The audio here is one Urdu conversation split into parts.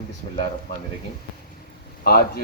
بسم اللہ الرحمن الرحیم۔ آج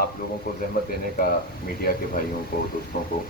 آپ لوگوں کو زحمت دینے کا میڈیا کے بھائیوں کو دوستوں کو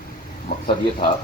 مقصد یہ تھا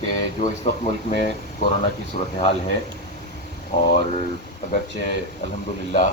کہ جو اس وقت ملک میں کورونا کی صورتحال ہے، اور اگرچہ الحمدللہ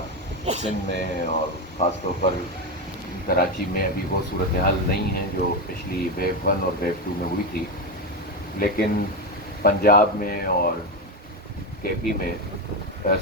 سندھ میں اور خاص طور پر کراچی میں ابھی وہ صورتحال نہیں ہے جو پچھلی ویو 1 اور ویو 2 میں ہوئی تھی، لیکن پنجاب میں اور کے پی میں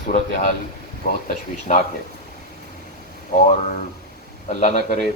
صورتحال بہت تشویشناک ہے، اور اللہ نہ کرے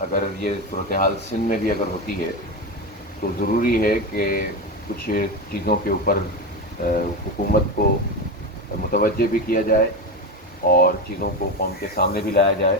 اگر یہ صورتحال سندھ میں بھی اگر ہوتی ہے تو ضروری ہے کہ کچھ چیزوں کے اوپر حکومت کو متوجہ بھی کیا جائے اور چیزوں کو قوم کے سامنے بھی لایا جائے،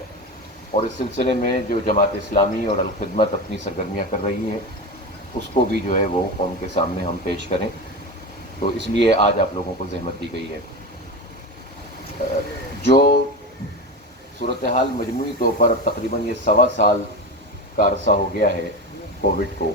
اور اس سلسلے میں جو جماعت اسلامی اور الخدمت اپنی سرگرمیاں کر رہی ہے اس کو بھی جو ہے وہ قوم کے سامنے ہم پیش کریں۔ تو اس لیے آج آپ لوگوں کو زحمت دی گئی ہے۔ جو صورتحال مجموعی طور پر تقریباً یہ 1.25 سال کا عرصہ ہو گیا ہے کووڈ کو،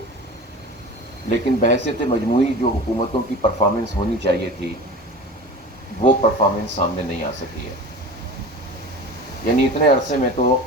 لیکن بحیثیت مجموعی جو حکومتوں کی پرفارمنس ہونی چاہیے تھی وہ پرفارمنس سامنے نہیں آ سکی ہے۔ یعنی اتنے عرصے میں تو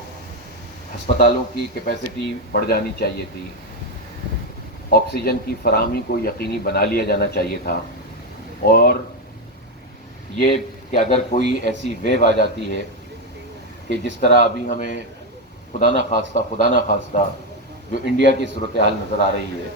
ہسپتالوں کی کیپیسٹی بڑھ جانی چاہیے تھی، آکسیجن کی فراہمی کو یقینی بنا لیا جانا چاہیے تھا، اور یہ کہ اگر کوئی ایسی ویو آ جاتی ہے کہ جس طرح ابھی ہمیں خدا نہ خواستہ جو انڈیا کی صورتحال نظر آ رہی ہے،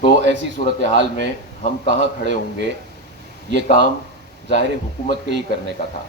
تو ایسی صورتحال میں ہم کہاں کھڑے ہوں گے، یہ کام ظاہر حکومت کے ہی کرنے کا تھا۔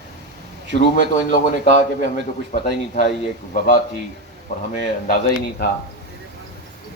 شروع میں تو ان لوگوں نے کہا کہ ہمیں تو کچھ پتہ ہی نہیں تھا، یہ ایک وبا تھی اور ہمیں اندازہ ہی نہیں تھا،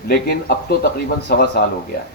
لیکن اب تو تقریباً 1.25 سال ہو گیا ہے۔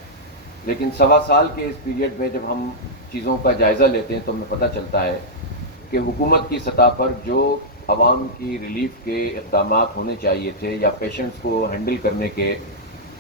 لیکن 1.25 سال کے اس پیریڈ میں جب ہم چیزوں کا جائزہ لیتے ہیں تو ہمیں پتہ چلتا ہے کہ حکومت کی سطح پر جو عوام کی ریلیف کے اقدامات ہونے چاہیے تھے یا پیشنٹس کو ہینڈل کرنے کے،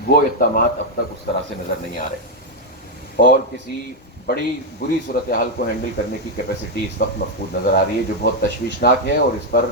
وہ اقدامات اب تک اس طرح سے نظر نہیں آ رہے، اور کسی بڑی بری صورتحال کو ہینڈل کرنے کی کیپیسٹی اس وقت مفقود نظر آ رہی ہے، جو بہت تشویشناک ہے، اور اس پر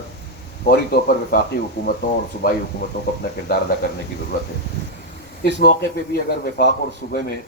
فوری طور پر وفاقی حکومتوں اور صوبائی حکومتوں کو اپنا کردار ادا کرنے کی ضرورت ہے۔ اس موقع پہ بھی اگر وفاق اور صوبے میں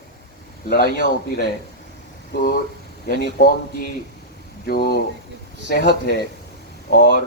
لڑائیاں ہوتی رہیں تو یعنی قوم کی جو صحت ہے اور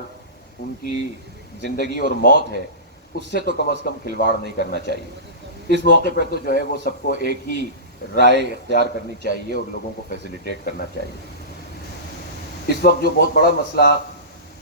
ان کی زندگی اور موت ہے اس سے تو کم از کم کھلواڑ نہیں کرنا چاہیے۔ اس موقع پہ تو جو ہے وہ سب کو ایک ہی رائے اختیار کرنی چاہیے اور لوگوں کو فیسیلیٹیٹ کرنا چاہیے۔ اس وقت جو بہت بڑا مسئلہ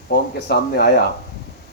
قوم کے سامنے آیا،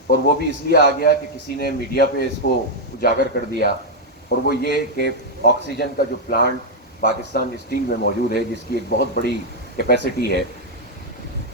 اور وہ بھی اس لیے آ گیا کہ کسی نے میڈیا پہ اس کو اجاگر کر دیا، اور وہ یہ کہ آکسیجن کا جو پلانٹ پاکستان اسٹیل میں موجود ہے جس کی ایک بہت بڑی کیپیسٹی ہے،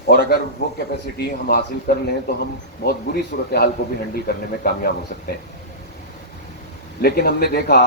اور اگر وہ کیپیسٹی ہم حاصل کر لیں تو ہم بہت بری صورتحال کو بھی ہینڈل کرنے میں کامیاب ہو سکتے ہیں۔ لیکن ہم نے دیکھا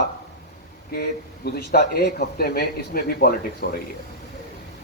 کہ گزشتہ ایک ہفتے میں اس میں بھی پالیٹکس ہو رہی ہے،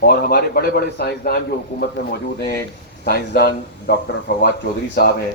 اور ہمارے بڑے بڑے سائنسدان جو حکومت میں موجود ہیں، سائنسدان ڈاکٹر فواد چودھری صاحب ہیں،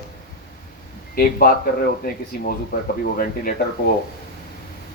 ایک بات کر رہے ہوتے ہیں کسی موضوع پر، کبھی وہ وینٹیلیٹر کو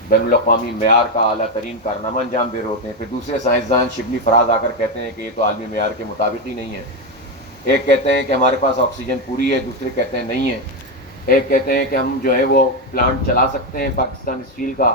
بین الاقوامی معیار کا اعلیٰ ترین کارنامہ انجام دے رہے ہوتے ہیں، پھر دوسرے سائنسدان شبلی فراز آ کر کہتے ہیں کہ یہ تو عالمی معیار کے مطابق ہی نہیں ہے۔ ایک کہتے ہیں کہ ہمارے پاس آکسیجن پوری ہے، دوسرے کہتے ہیں نہیں ہے۔ ایک کہتے ہیں کہ ہم جو ہے وہ پلانٹ چلا سکتے ہیں پاکستان اسٹیل کا،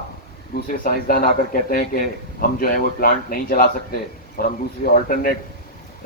دوسرے سائنسدان آ کر کہتے ہیں کہ ہم جو ہے وہ پلانٹ نہیں چلا سکتے، اور ہم دوسرے آلٹرنیٹ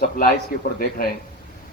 سپلائز کے اوپر دیکھ رہے ہیں۔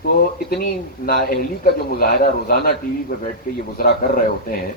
تو اتنی نااہلی کا جو مظاہرہ روزانہ ٹی وی پہ بیٹھ کے یہ وزراء کر رہے ہوتے ہیں،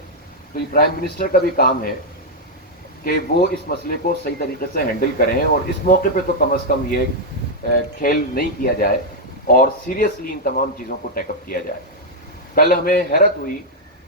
تو یہ پرائم منسٹر کا بھی کام ہے کہ وہ اس مسئلے کو صحیح طریقے سے ہینڈل کریں، اور اس موقع پہ تو کم از کم یہ کھیل نہیں کیا جائے اور سیریسلی ان تمام چیزوں کو ٹیک اپ کیا جائے۔ کل ہمیں حیرت ہوئی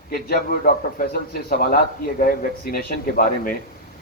کہ جب ڈاکٹر فیصل سے سوالات کیے گئے ویکسینیشن کے بارے میں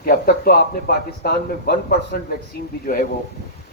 کہ اب تک تو آپ نے پاکستان میں 1% ویکسین بھی جو ہے وہ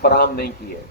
فراہم نہیں کی ہے،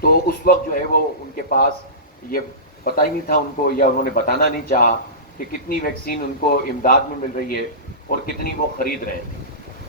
تو اس وقت جو ہے وہ ان کے پاس یہ پتہ ہی نہیں تھا ان کو، یا انہوں نے بتانا نہیں چاہا کہ کتنی ویکسین ان کو امداد میں مل رہی ہے اور کتنی وہ خرید رہے ہیں۔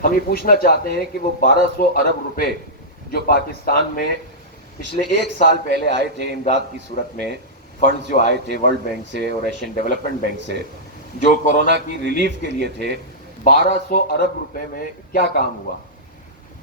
ہم یہ پوچھنا چاہتے ہیں کہ وہ 1200 ارب روپے جو پاکستان میں پچھلے ایک سال پہلے آئے تھے امداد کی صورت میں، فنڈز جو آئے تھے ورلڈ بینک سے اور ایشین ڈیولپمنٹ بینک سے جو کورونا کی ریلیف کے لیے تھے، 1200 ارب روپے میں کیا کام ہوا؟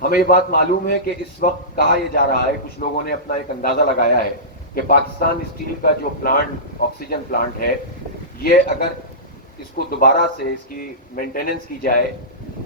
ہمیں یہ بات معلوم ہے کہ اس وقت کہا یہ جا رہا ہے، کچھ لوگوں نے اپنا ایک اندازہ لگایا ہے کہ پاکستان اسٹیل کا جو پلانٹ آکسیجن پلانٹ ہے، یہ اگر اس کو دوبارہ سے اس کی مینٹیننس کی جائے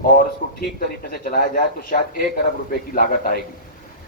اور اس کو ٹھیک طریقے سے چلایا جائے تو شاید 1 ارب روپے کی لاگت آئے گی۔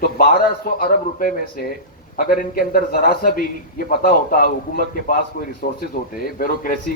تو 1200 ارب روپے میں سے اگر ان کے اندر ذرا سا بھی یہ پتا ہوتا حکومت کے پاس کوئی ریسورسز ہوتے, بیوروکریسی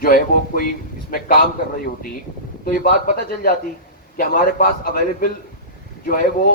جو ہے وہ کوئی اس میں کام کر رہی ہوتی, تو یہ بات پتہ چل جاتی کہ ہمارے پاس اویلیبل جو ہے وہ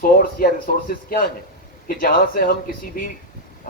سورس یا ریسورسز کیا ہیں کہ جہاں سے ہم کسی بھی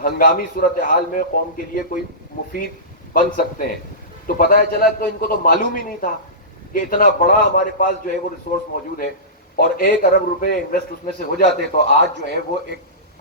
ہنگامی صورتحال میں قوم کے لیے کوئی مفید بن سکتے ہیں. تو پتہ چلا تو ان کو تو معلوم ہی نہیں تھا کہ اتنا بڑا ہمارے پاس جو ہے وہ ریسورس موجود ہے, اور 1 ارب روپے انویسٹ اس میں سے ہو جاتے تو آج جو ہے وہ ایک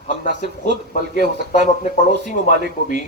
ہم نہ صرف خود بلکہ ہو سکتا ہے ہم اپنے پڑوسی ممالک کو بھی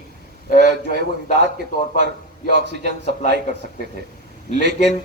جو ہے وہ امداد کے طور پر یہ آکسیجن سپلائی کر سکتے تھے. لیکن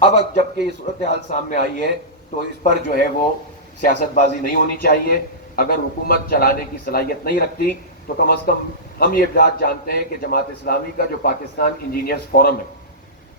اب جب کہ یہ صورتحال سامنے آئی ہے تو اس پر جو ہے وہ سیاست بازی نہیں ہونی چاہیے. اگر حکومت چلانے کی صلاحیت نہیں رکھتی تو کم از کم ہم یہ بات جانتے ہیں کہ جماعت اسلامی کا جو پاکستان انجینئرز فورم ہے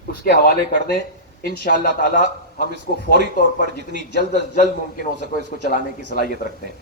اس کے حوالے کر دیں. انشاءاللہ تعالی ہم اس کو فوری طور پر جتنی جلد از جلد ممکن ہو سکے اس کو چلانے کی صلاحیت رکھتے ہیں.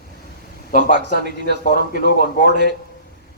تو ہم پاکستان انجینئرز فورم کے لوگ آن بورڈ ہیں.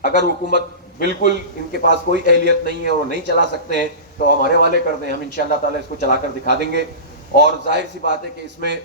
اگر حکومت بالکل ان کے پاس کوئی اہلیت نہیں ہے اور نہیں چلا سکتے ہیں تو ہمارے حوالے کر دیں, ہم انشاءاللہ تعالی اس کو چلا کر دکھا دیں گے. اور ظاہر سی بات ہے کہ اس میں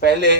پہلے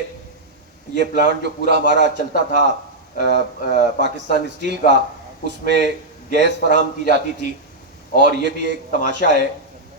یہ پلانٹ جو پورا ہمارا چلتا تھا پاکستان اسٹیل کا, اس میں گیس فراہم کی جاتی تھی, اور یہ بھی ایک تماشا ہے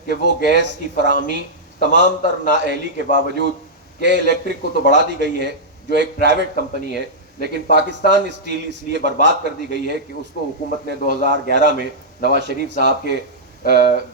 کہ وہ گیس کی فراہمی تمام تر نااہلی کے باوجود کہ الیکٹرک کو تو بڑھا دی گئی ہے جو ایک پرائیویٹ کمپنی ہے, لیکن پاکستان اسٹیل اس لیے برباد کر دی گئی ہے کہ اس کو حکومت نے 2011 میں نواز شریف صاحب کے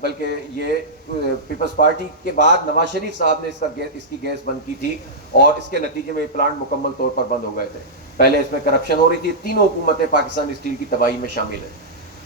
بلکہ یہ پیپلز پارٹی کے بعد نواز شریف صاحب نے اس کی گیس بند کی تھی, اور اس کے نتیجے میں یہ پلانٹ مکمل طور پر بند ہو گئے تھے. پہلے اس میں کرپشن ہو رہی تھی. تینوں حکومتیں پاکستان اسٹیل کی تباہی میں شامل ہیں.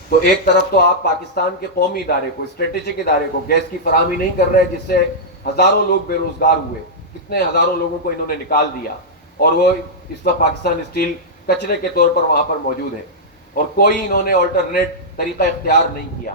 تو ایک طرف تو آپ پاکستان کے قومی ادارے کو, اسٹریٹجک ادارے کو گیس کی فراہمی نہیں کر رہے, جس سے ہزاروں لوگ بے روزگار ہوئے, کتنے ہزاروں لوگوں کو انہوں نے نکال دیا, اور وہ اس وقت پاکستان اسٹیل کچرے کے طور پر وہاں پر موجود ہے, اور کوئی انہوں نے آلٹرنیٹ طریقہ اختیار نہیں کیا.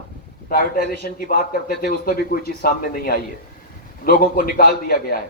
پرائیویٹائزیشن کی بات کرتے تھے, اس پہ بھی کوئی چیز سامنے نہیں آئی ہے, لوگوں کو نکال دیا گیا ہے.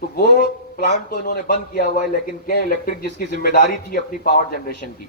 تو وہ پلانٹ تو انہوں نے بند کیا ہوا ہے, لیکن کہ الیکٹرک جس کی ذمہ داری تھی اپنی پاور جنریشن کی,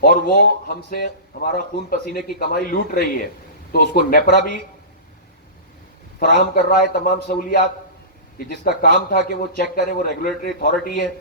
اور وہ ہم سے ہمارا خون پسینے کی کمائی لوٹ رہی ہے, تو اس کو نیپرا بھی فراہم کر رہا ہے تمام سہولیات, کہ جس کا کام تھا کہ وہ چیک کرے, وہ ریگولیٹری اتھارٹی ہے.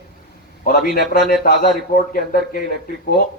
اور ابھی نیپرا نے تازہ رپورٹ کے اندر کہ الیکٹرک کو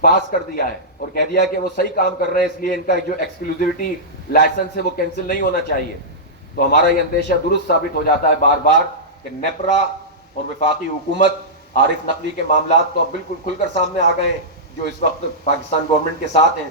پاس کر دیا ہے اور کہہ دیا کہ وہ صحیح کام کر رہے ہیں, اس لیے ان کا جو ایکسکلوزیوٹی لائسنس ہے وہ کینسل نہیں ہونا چاہیے. تو ہمارا یہ اندیشہ درست ثابت ہو جاتا ہے بار بار کہ نیپرا اور وفاقی حکومت عارف نقوی کے معاملات تو اب بالکل کھل کر سامنے آ گئے ہیں جو اس وقت پاکستان گورنمنٹ کے ساتھ ہیں,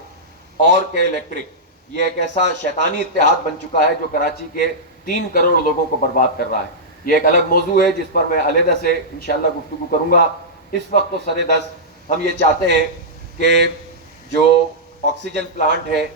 اور کہ الیکٹرک یہ ایک ایسا شیطانی اتحاد بن چکا ہے جو کراچی کے 3 کروڑ لوگوں کو برباد کر رہا ہے. یہ ایک الگ موضوع ہے جس پر میں علیحدہ سے انشاءاللہ گفتگو کروں گا. اس وقت تو سر دست ہم یہ چاہتے ہیں کہ جو آکسیجن پلانٹ ہے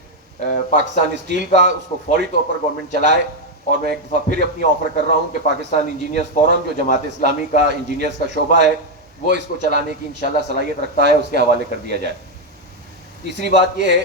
پاکستان اسٹیل کا, اس کو فوری طور پر گورنمنٹ چلائے. اور میں ایک دفعہ پھر اپنی آفر کر رہا ہوں کہ پاکستان انجینئرز فورم جو جماعت اسلامی کا انجینئرز کا شعبہ ہے وہ اس کو چلانے کی انشاءاللہ صلاحیت رکھتا ہے, اس کے حوالے کر دیا جائے. تیسری بات یہ ہے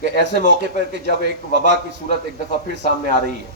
کہ ایسے موقع پر کہ جب ایک وبا کی صورت ایک دفعہ پھر سامنے آ رہی ہے,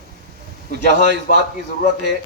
تو جہاں اس بات کی ضرورت ہے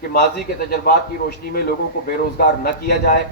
کہ ماضی کے تجربات کی روشنی میں لوگوں کو بے روزگار نہ کیا جائے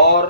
اور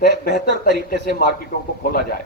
بہتر طریقے سے مارکیٹوں کو کھولا جائے.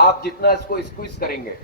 آپ جتنا اس کو اسکویز کریں گے,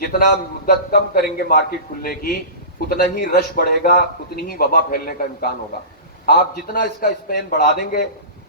جتنا مدت کم کریں گے مارکیٹ کھلنے کی, اتنا ہی رش بڑھے گا, اتنی ہی وبا پھیلنے کا امکان ہوگا. آپ جتنا اس کا اسپین بڑھا دیں گے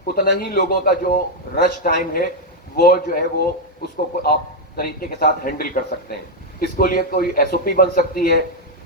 اتنا ہی لوگوں کا جو رش ٹائم ہے وہ جو ہے وہ اس کو آپ طریقے کے ساتھ ہینڈل کر سکتے ہیں. اس کو لیے کوئی SOP بن سکتی ہے,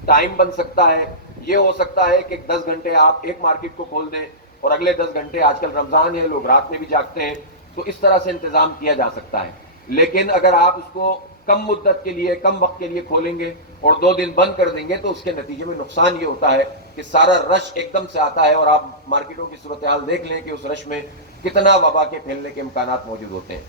ٹائم بن سکتا ہے. یہ ہو سکتا ہے کہ 10 گھنٹے آپ ایک مارکیٹ کو کھول دیں اور اگلے 10 گھنٹے, آج کل رمضان ہے لوگ رات میں بھی جاگتے ہیں, تو اس طرح سے انتظام کیا جا سکتا ہے. لیکن اگر آپ اس کو کم مدت کے لیے, کم وقت کے لیے کھولیں گے اور 2 دن بند کر دیں گے تو اس کے نتیجے میں نقصان یہ ہوتا ہے کہ سارا رش ایک دم سے آتا ہے, اور آپ مارکیٹوں کی صورتحال دیکھ لیں کہ اس رش میں کتنا وبا کے پھیلنے کے امکانات موجود ہوتے ہیں.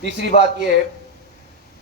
تیسری بات یہ ہے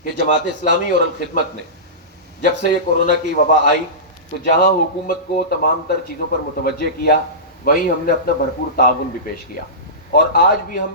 کہ جماعت اسلامی اور الخدمت نے جب سے یہ کورونا کی وبا آئی تو جہاں حکومت کو تمام تر چیزوں پر متوجہ کیا, وہیں ہم نے اپنا بھرپور تعاون بھی پیش کیا, اور آج بھی ہم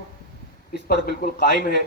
اس پر بالکل قائم ہیں.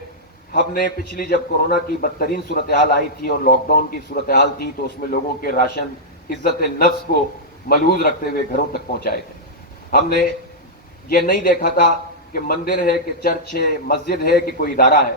ہم نے پچھلی جب کورونا کی بدترین صورتحال آئی تھی اور لاک ڈاؤن کی صورتحال تھی تو اس میں لوگوں کے راشن عزت نفس کو ملحوظ رکھتے ہوئے گھروں تک پہنچائے تھے. ہم نے یہ نہیں دیکھا تھا کہ مندر ہے کہ چرچ ہے, مسجد ہے کہ کوئی ادارہ ہے,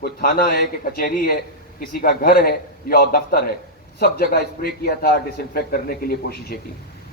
کوئی تھانہ ہے کہ کچہری ہے, کسی کا گھر ہے یا دفتر ہے, سب جگہ اسپرے کیا تھا, ڈس انفیکٹ کرنے کے لیے کوششیں کی.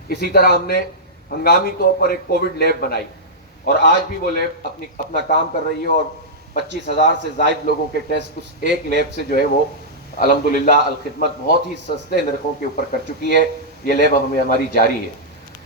اسی طرح ہم نے ہنگامی طور پر ایک کووڈ لیب بنائی اور آج بھی وہ لیب اپنا کام کر رہی ہے اور 25,000 سے زائد لوگوں کے ٹیسٹ اس ایک لیب سے جو ہے وہ الحمدللہ الخدمت بہت ہی سستے نرخوں کے اوپر کر چکی ہے. یہ لیب ہماری جاری ہے.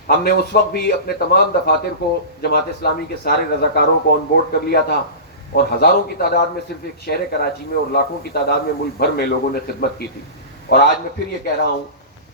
ہم نے اس وقت بھی اپنے تمام دفاتر کو جماعت اسلامی کے سارے رضاکاروں کو آن بورڈ کر لیا تھا اور ہزاروں کی تعداد میں صرف ایک شہر کراچی میں اور لاکھوں کی تعداد میں ملک بھر میں لوگوں نے خدمت کی تھی. اور آج میں پھر یہ کہہ رہا ہوں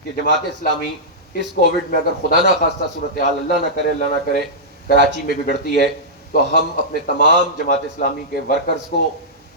کہ جماعت اسلامی اس کووڈ میں اگر خدا نہ خواستہ صورتحال اللہ نہ کرے کراچی میں بگڑتی ہے تو ہم اپنے تمام جماعت اسلامی کے ورکرز کو،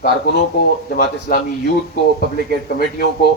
کارکنوں کو، جماعت اسلامی یوتھ کو، پبلک ایڈ کمیٹیوں کو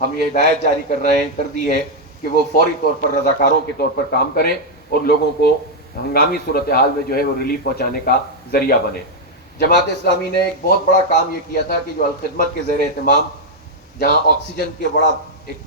ہم یہ ہدایت جاری کر دی ہے کہ وہ فوری طور پر رضاکاروں کے طور پر کام کریں اور لوگوں کو ہنگامی صورتحال میں جو ہے وہ ریلیف پہنچانے کا ذریعہ بنے. جماعت اسلامی نے ایک بہت بڑا کام یہ کیا تھا کہ جو الخدمت کے زیر اہتمام جہاں آکسیجن کے بڑا ایک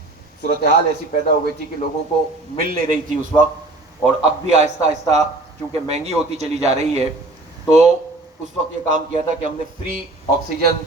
صورتحال ایسی پیدا ہو گئی تھی کہ لوگوں کو مل نہیں رہی تھی اس وقت، اور اب بھی آہستہ آہستہ چونکہ مہنگی ہوتی چلی جا رہی ہے تو اس وقت یہ کام کیا تھا کہ ہم نے فری آکسیجن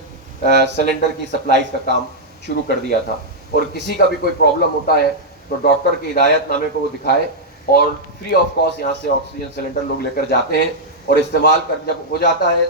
سلنڈر کی سپلائیز کا کام شروع کر دیا تھا. اور کسی کا بھی کوئی پرابلم ہوتا ہے تو ڈاکٹر کے ہدایت نامے کو وہ دکھائے اور فری آف کاسٹ یہاں سے آکسیجن سلنڈر لوگ لے کر جاتے ہیں اور استعمال کر جب ہو جاتا ہے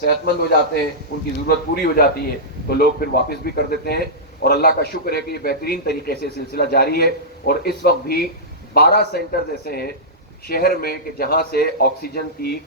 صحت مند ہو جاتے ہیں، ان کی ضرورت پوری ہو جاتی ہے تو لوگ پھر واپس بھی کر دیتے ہیں. اور اللہ کا شکر ہے کہ یہ بہترین طریقے سے سلسلہ جاری ہے اور اس وقت بھی 12 سینٹرز ایسے ہیں شہر میں کہ جہاں سے آکسیجن کی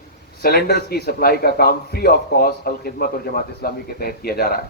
سلنڈرز کی سپلائی کا کام فری آف کاسٹ الخدمت اور جماعت اسلامی کے تحت کیا جا رہا ہے.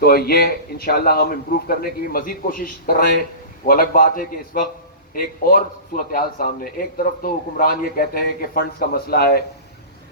تو یہ انشاءاللہ ہم امپروو کرنے کی بھی مزید کوشش کر رہے ہیں. وہ الگ بات ہے کہ اس وقت ایک اور صورتحال سامنے، ایک طرف تو حکمران یہ کہتے ہیں کہ فنڈز کا مسئلہ ہے،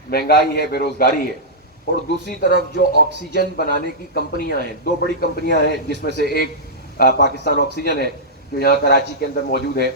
مہنگائی ہے، بے روزگاری ہے، اور دوسری طرف جو آکسیجن بنانے کی کمپنیاں ہیں، 2 بڑی کمپنیاں ہیں جس میں سے ایک پاکستان آکسیجن ہے جو یہاں کراچی کے اندر موجود ہے،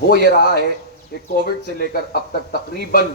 وہ یہ رہا ہے کہ کووڈ سے لے کر اب تک تقریباً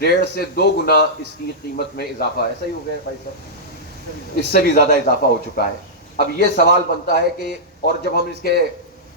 1.5 سے 2 گنا اس کی قیمت میں اضافہ ہے. ایسا ہی ہو گیا ہے بھائی صاحب؟ اس سے بھی زیادہ اضافہ ہو چکا ہے. اب یہ سوال بنتا ہے کہ اور جب ہم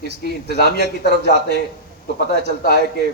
اس کی انتظامیہ کی طرف جاتے ہیں تو پتہ چلتا ہے کہ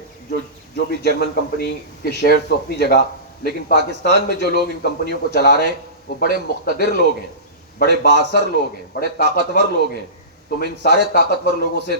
جو بھی جرمن کمپنی کے شیئرز تو اپنی جگہ، لیکن پاکستان میں جو لوگ ان کمپنیوں کو چلا رہے ہیں وہ بڑے مقتدر لوگ ہیں، بڑے بااثر لوگ ہیں، بڑے طاقتور لوگ ہیں. تو میں ان سارے طاقتور لوگوں سے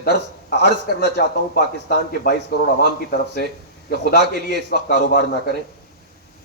عرض کرنا چاہتا ہوں پاکستان کے 22 کروڑ عوام کی طرف سے کہ خدا کے لیے اس وقت کاروبار نہ کریں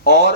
اور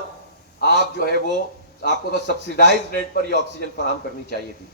آپ جو ہے وہ آپ کو تو سبسیڈائز ریٹ پر یہ آکسیجن فراہم کرنی چاہیے تھی.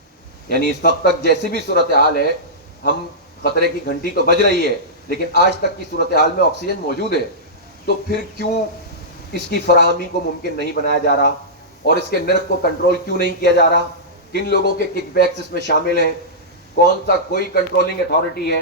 یعنی اس وقت تک جیسی بھی صورتحال ہے، ہم خطرے کی گھنٹی تو بج رہی ہے لیکن آج تک کی صورتحال میں آکسیجن موجود ہے، تو پھر کیوں اس کی فراہمی کو ممکن نہیں بنایا جا رہا اور اس کے نرخ کو کنٹرول کیوں نہیں کیا جا رہا؟ کن لوگوں کے کک بیکس اس میں شامل ہیں؟ کون سا کوئی کنٹرولنگ اتھارٹی ہے؟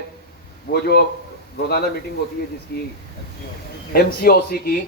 وہ جو روزانہ میٹنگ ہوتی ہے جس کی MCOC کی،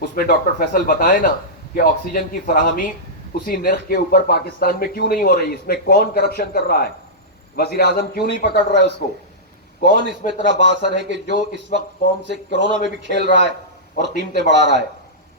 اس میں ڈاکٹر فیصل بتائیں نا کہ آکسیجن کی فراہمی اسی نرخ کے اوپر پاکستان میں کیوں نہیں ہو رہی؟ اس میں کون کرپشن کر رہا ہے؟ وزیر اعظم کیوں نہیں پکڑ رہا ہے اس کو؟ کون اس میں اتنا بااثر ہے کہ جو اس وقت قوم سے کرونا میں بھی کھیل رہا ہے اور قیمتیں بڑھا رہا ہے؟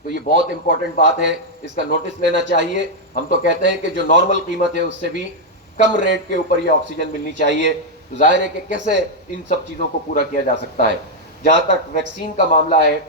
تو یہ بہت امپورٹنٹ بات ہے، اس کا نوٹس لینا چاہیے. ہم تو کہتے ہیں کہ جو نارمل قیمت ہے اس سے بھی کم ریٹ کے اوپر یہ آکسیجن ملنی چاہیے. تو ظاہر ہے کہ کیسے ان سب چیزوں کو پورا کیا جا سکتا ہے. جہاں تک ویکسین کا معاملہ ہے،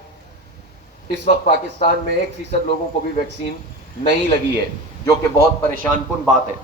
اس وقت پاکستان میں 1% لوگوں کو بھی ویکسین نہیں لگی ہے، جو کہ بہت پریشان کن بات ہے.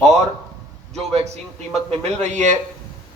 اور جو ویکسین قیمت میں مل رہی ہے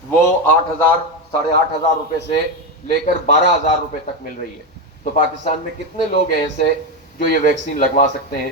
وہ 8,000 8,500 روپے سے لے کر 12,000 روپے تک مل رہی ہے. تو پاکستان میں کتنے لوگ ہیں ایسے جو یہ ویکسین لگوا سکتے ہیں؟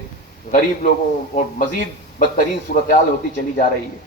غریب لوگوں، اور مزید بدترین صورتحال ہوتی چلی جا رہی ہے.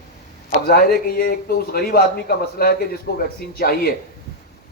اب ظاہر ہے کہ یہ ایک تو اس غریب آدمی کا مسئلہ ہے کہ جس کو ویکسین چاہیے،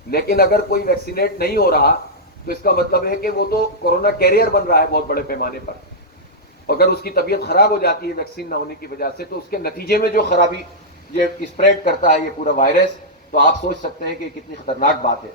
لیکن اگر کوئی ویکسینیٹ نہیں ہو رہا تو اس کا مطلب ہے کہ وہ تو کورونا کیریئر بن رہا ہے بہت بڑے پیمانے پر. اگر اس کی طبیعت خراب ہو جاتی ہے ویکسین نہ ہونے کی وجہ سے تو اس کے نتیجے میں جو خرابی یہ اسپریڈ کرتا ہے یہ پورا وائرس، تو آپ سوچ سکتے ہیں کہ یہ کتنی خطرناک بات ہے.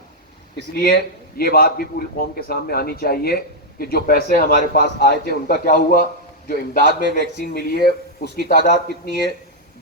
اس لیے یہ بات بھی پوری قوم کے سامنے آنی چاہیے کہ جو پیسے ہمارے پاس آئے تھے ان کا کیا ہوا، جو امداد میں ویکسین ملی ہے اس کی تعداد کتنی ہے،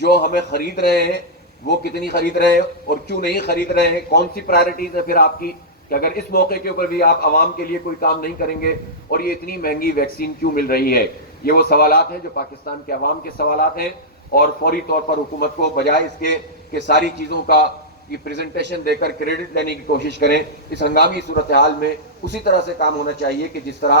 جو ہمیں خرید رہے ہیں وہ کتنی خرید رہے ہیں اور کیوں نہیں خرید رہے ہیں، کون سی پرائرٹیز ہے پھر آپ کی کہ اگر اس موقع کے اوپر بھی آپ عوام کے لیے کوئی کام نہیں کریں گے اور یہ اتنی مہنگی ویکسین کیوں مل رہی ہے. یہ وہ سوالات ہیں جو پاکستان کے عوام کے سوالات ہیں اور فوری طور پر حکومت کو بجائے اس کے کہ ساری چیزوں کا یہ پریزنٹیشن دے کر کریڈٹ لینے کی کوشش کریں، اس ہنگامی صورتحال میں اسی طرح سے کام ہونا چاہیے کہ جس طرح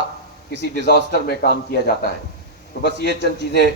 کسی ڈیزاسٹر میں کام کیا جاتا ہے. تو بس یہ چند چیزیں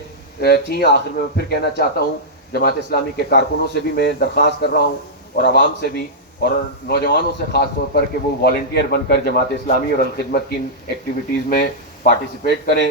تھیں. آخر میں پھر کہنا چاہتا ہوں جماعت اسلامی کے کارکنوں سے بھی میں درخواست کر رہا ہوں اور عوام سے بھی اور نوجوانوں سے خاص طور پر کہ وہ والنٹیئر بن کر جماعت اسلامی اور الخدمت کی ایکٹیویٹیز میں پارٹیسپیٹ کریں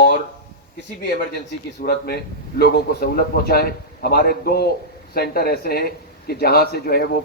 اور کسی بھی ایمرجنسی کی صورت میں لوگوں کو سہولت پہنچائیں. ہمارے 2 سینٹر ایسے ہیں کہ جہاں سے جو ہے وہ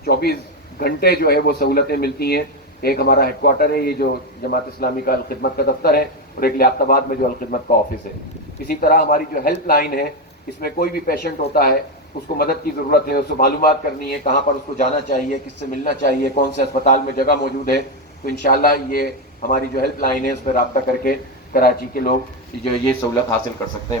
24 گھنٹے جو ہے وہ سہولتیں ملتی ہیں. ایک ہمارا ہیڈ کوارٹر ہے یہ جو جماعت اسلامی کا الخدمت کا دفتر ہے, اور ایک لیاقت آباد میں جو الخدمت کا آفس ہے. اسی طرح ہماری جو ہیلپ لائن ہے, اس میں کوئی بھی پیشنٹ ہوتا ہے, اس کو مدد کی ضرورت ہے, اس کو معلومات کرنی ہے کہاں پر اس کو جانا چاہیے, کس سے ملنا چاہیے, کون سے اسپتال میں جگہ موجود ہے, تو انشاءاللہ یہ ہماری جو ہیلپ لائن ہے اس پہ رابطہ کر کے کراچی کے لوگ جو یہ سہولت حاصل کر سکتے ہیں.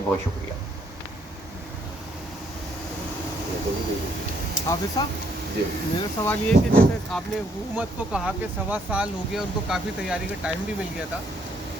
بہت شکریہ. حافظ صاحب, جی میرا سوال یہ ہے کہ جیسے آپ نے حکومت کو کہا کہ 1.25 سال ہو گیا, ان کو کافی تیاری کا ٹائم بھی مل گیا تھا,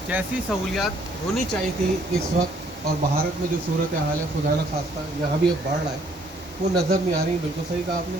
جیسی سہولیات ہونی چاہیے تھی اس وقت, اور بھارت میں جو صورت حال ہے خدا نہ خواستہ یہاں بھی اب بڑھ رہا ہے, وہ نظر نہیں آ رہی. بالکل صحیح کہا آپ نے.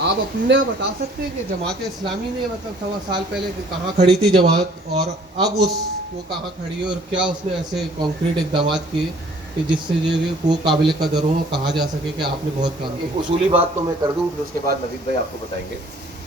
آپ اپنا بتا سکتے ہیں کہ جماعت اسلامی نے مطلب 1.25 سال پہلے کہاں کھڑی تھی جماعت, اور اب وہ کہاں کھڑی ہے, اور کیا اس نے ایسے کانکریٹ اقدامات کیے کہ جس سے جو وہ قابل قدر ہو, کہا جا سکے کہ آپ نے بہت کام کیا. ایک اصولی بات تو میں کر دوں, پھر اس کے بعد نوید بھائی آپ کو بتائیں گے,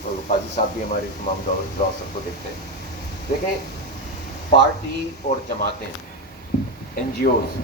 اور قاضی صاحب بھی ہمارے تمام ڈراؤ سب کو دیکھتے ہیں. دیکھیں, پارٹی اور جماعتیں, این جی اوز,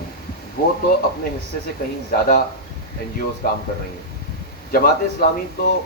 وہ تو اپنے حصے سے کہیں زیادہ این جی اوز کام کر رہی ہیں. جماعت اسلامی تو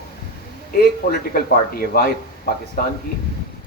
ایک پولیٹیکل پارٹی ہے واحد پاکستان کی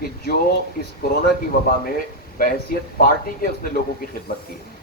کہ جو اس کورونا کی وبا میں بحیثیت پارٹی کے اس نے لوگوں کی خدمت کی ہے.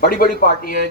بڑی بڑی پارٹیاں ہیں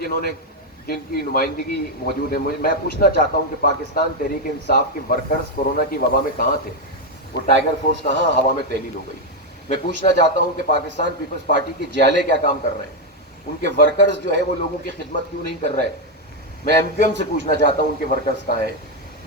جن کی نمائندگی موجود ہے. میں پوچھنا چاہتا ہوں کہ پاکستان تحریک انصاف کے ورکرز کورونا کی وبا میں کہاں تھے؟ وہ ٹائیگر فورس کہاں ہوا میں تحلیل ہو گئی؟ میں پوچھنا چاہتا ہوں کہ پاکستان پیپلز پارٹی کے جیلے کیا کام کر رہے ہیں؟ ان کے ورکرز جو ہے وہ لوگوں کی خدمت کیوں نہیں کر رہے؟ میں ایم کیو ایم سے پوچھنا چاہتا ہوں ان کے ورکرز کہاں ہیں.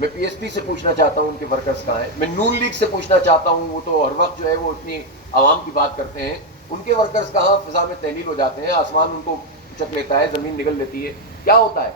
میں پی ایس پی سے پوچھنا چاہتا ہوں ان کے ورکرز کہاں ہیں. میں نون لیگ سے پوچھنا چاہتا ہوں, وہ تو ہر وقت جو ہے وہ اتنی عوام کی بات کرتے ہیں, ان کے ورکرز کہاں فضا میں تحلیل ہو جاتے ہیں, آسمان ان کو چک لیتا ہے, زمین نگل لیتی ہے, کیا ہوتا ہے؟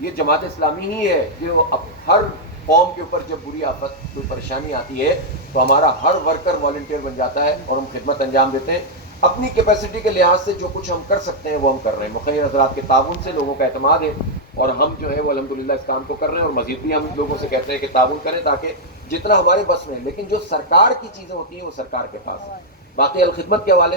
یہ جماعت اسلامی ہی ہے جو ہر قوم کے اوپر جب بری آفت کوئی پریشانی آتی ہے تو ہمارا ہر ورکر والنٹیئر بن جاتا ہے اور ہم خدمت انجام دیتے ہیں. اپنی کیپیسٹی کے لحاظ سے جو کچھ ہم کر سکتے ہیں وہ ہم کر رہے ہیں. مخیر حضرات کے تعاون سے لوگوں کا اعتماد ہے, اور ہم جو ہے وہ الحمدللہ اس کام کو کر رہے ہیں, اور مزید بھی ہم لوگوں سے کہتے ہیں کہ تعاون کریں تاکہ جتنا ہمارے بس میں. لیکن جو سرکار کی چیزیں ہوتی ہیں وہ سرکار کے پاس ہے. باقی الخدمت کے حوالے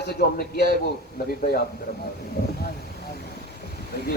سے جو ہم نے کیا ہے وہ نوید بھائی آپ کی طرف.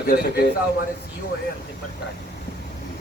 جیسے کہ ہمارے سی او ہیں الخدمت کراچی.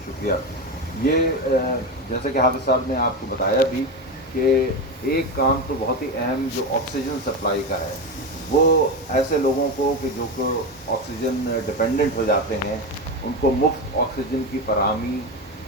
شکریہ. یہ جیسے کہ حافظ صاحب نے آپ کو بتایا بھی کہ ایک کام تو بہت ہی اہم جو آکسیجن سپلائی کا ہے, وہ ایسے لوگوں کو کہ جو کہ آکسیجن ڈپینڈنٹ ہو جاتے ہیں, ان کو مفت آکسیجن کی فراہمی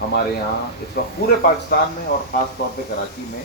ہمارے یہاں اس وقت پورے پاکستان میں اور خاص طور پہ کراچی میں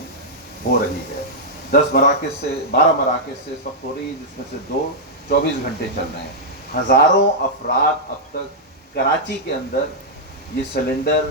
ہو رہی ہے. 12 مراکز سے اس وقت ہو رہی ہے, جس میں سے 2 24 گھنٹے چل رہے ہیں. ہزاروں افراد اب تک کراچی کے اندر یہ سلنڈر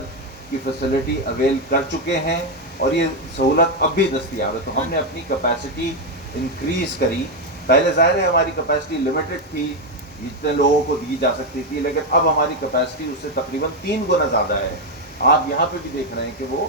کی فیسلٹی اویل کر چکے ہیں, اور یہ سہولت اب بھی دستیاب ہے. تو ہم نے اپنی کیپیسٹی انکریز کری. پہلے ظاہر ہے ہماری کیپیسٹی لمیٹڈ تھی, جتنے لوگوں کو دی جا سکتی تھی, لیکن اب ہماری کیپیسٹی اس سے تقریباً 3 گنا زیادہ ہے. آپ یہاں پہ بھی دیکھ رہے ہیں کہ وہ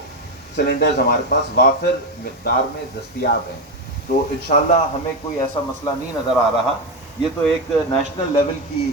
سلنڈرز ہمارے پاس وافر مقدار میں دستیاب ہیں. تو انشاءاللہ ہمیں کوئی ایسا مسئلہ نہیں نظر آ رہا. یہ تو ایک نیشنل لیول کی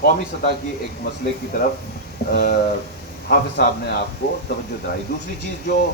قومی سطح کی ایک مسئلے کی طرف حافظ صاحب نے آپ کو توجہ دلائی. دوسری چیز جو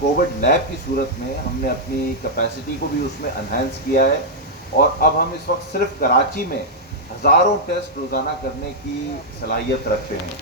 کووڈ لیب کی صورت میں ہم نے اپنی کیپیسٹی کو بھی اس میں انہینس کیا ہے, اور اب ہم اس وقت صرف کراچی میں ہزاروں ٹیسٹ روزانہ کرنے کی صلاحیت رکھتے ہیں,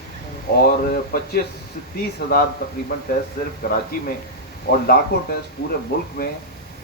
اور 25 سے 30 ہزار تقریباً ٹیسٹ صرف کراچی میں, اور لاکھوں ٹیسٹ پورے ملک میں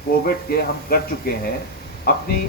کووڈ کے ہم کر چکے ہیں اپنی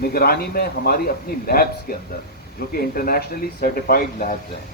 نگرانی میں, ہماری اپنی لیبز کے اندر جو کہ انٹرنیشنلی سرٹیفائڈ لیبز ہیں.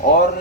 اور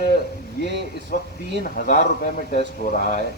یہ اس وقت 3,000 روپے میں ٹیسٹ ہو رہا ہے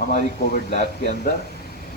ہماری کووڈ لیب کے اندر,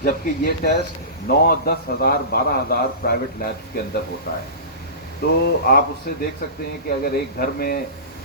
جبکہ یہ ٹیسٹ 9-10 ہزار 12 ہزار پرائیویٹ لیبز کے اندر ہوتا ہے. تو آپ اس سے دیکھ سکتے ہیں کہ اگر ایک گھر میں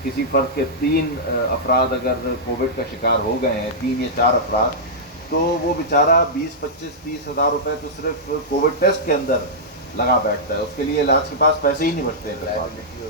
کسی فرد کے 3 افراد اگر کووڈ کا شکار ہو گئے ہیں, 3 یا 4 افراد, تو وہ بیچارہ 20-25-30 ہزار روپے تو صرف کووڈ ٹیسٹ کے اندر لگا بیٹھتا ہے. اس کے لیے علاج کے پاس پیسے ہی نہیں بچتے ہیں.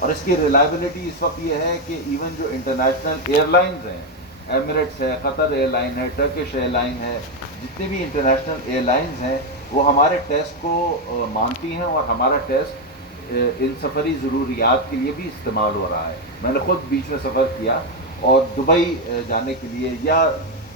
اور اس کی ریلائبلٹی اس وقت یہ ہے کہ ایون جو انٹرنیشنل ایئر لائنز ہیں, ایمریٹس ہے, قطر ایئر لائن ہے, ٹرکش ایئر لائن ہے, جتنے بھی انٹرنیشنل ایئر لائنز ہیں وہ ہمارے ٹیسٹ کو مانتی ہیں, اور ہمارا ٹیسٹ ان سفری ضروریات کے لیے بھی استعمال ہو رہا ہے. میں نے خود بیچ میں سفر کیا اور دبئی جانے کے لیے یا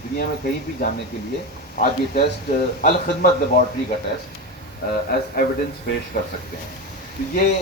دنیا میں کہیں بھی جانے کے لیے آج یہ ٹیسٹ الخدمت لیبارٹری کا ٹیسٹ ایز ایویڈنس پیش کر سکتے ہیں. تو یہ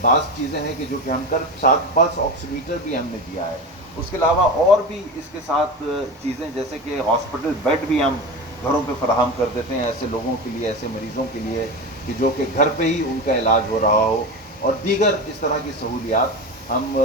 بعض چیزیں ہیں کہ جو کہ ہم ساتھ پلس آکسیمیٹر بھی ہم نے دیا ہے. اس کے علاوہ اور بھی اس کے ساتھ چیزیں جیسے کہ ہاسپٹل بیڈ بھی ہم گھروں پہ فراہم کر دیتے ہیں ایسے لوگوں کے لیے, ایسے مریضوں کے لیے کہ جو کہ گھر پہ ہی ان کا علاج ہو رہا ہو, اور دیگر اس طرح کی سہولیات ہم.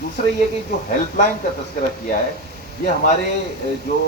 دوسرے یہ کہ جو ہیلپ لائن کا تذکرہ کیا ہے, یہ ہمارے جو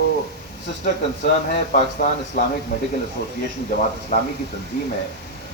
سسٹر کنسرن ہے پاکستان اسلامک میڈیکل ایسوسی ایشن, جماعت اسلامی کی تنظیم ہے,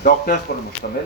ڈاکٹرز پر مشتمل,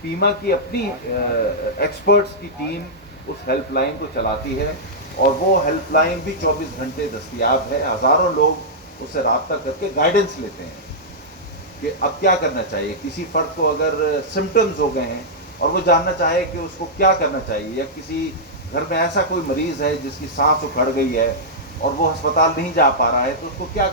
پیما کی اپنی ایکسپرٹس کی ٹیم اس ہیلپ لائن کو چلاتی ہے, اور وہ ہیلپ لائن بھی 24 گھنٹے دستیاب ہے. ہزاروں لوگ اس سے رابطہ کر کے گائیڈنس لیتے ہیں کہ اب کیا کرنا چاہیے. کسی فرد کو اگر سمٹمز ہو گئے ہیں اور وہ جاننا چاہے کہ اس کو کیا کرنا چاہیے, یا کسی گھر میں ایسا کوئی مریض ہے جس کی سانس اکھڑ گئی ہے اور وہ ہسپتال نہیں جا پا رہا ہے, تو اس کو کیا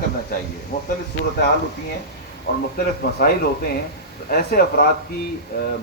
کرنا چاہیے. مختلف صورتحال ہوتی ہیں اور مختلف مسائل ہوتے ہیں, تو ایسے افراد کی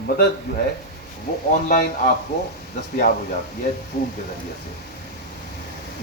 مدد جو ہے وہ آن لائن آپ کو دستیاب ہو جاتی ہے فون کے ذریعے سے.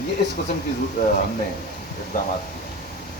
یہ اس قسم کی ہم نے اقدامات کیے.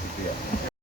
شکریہ.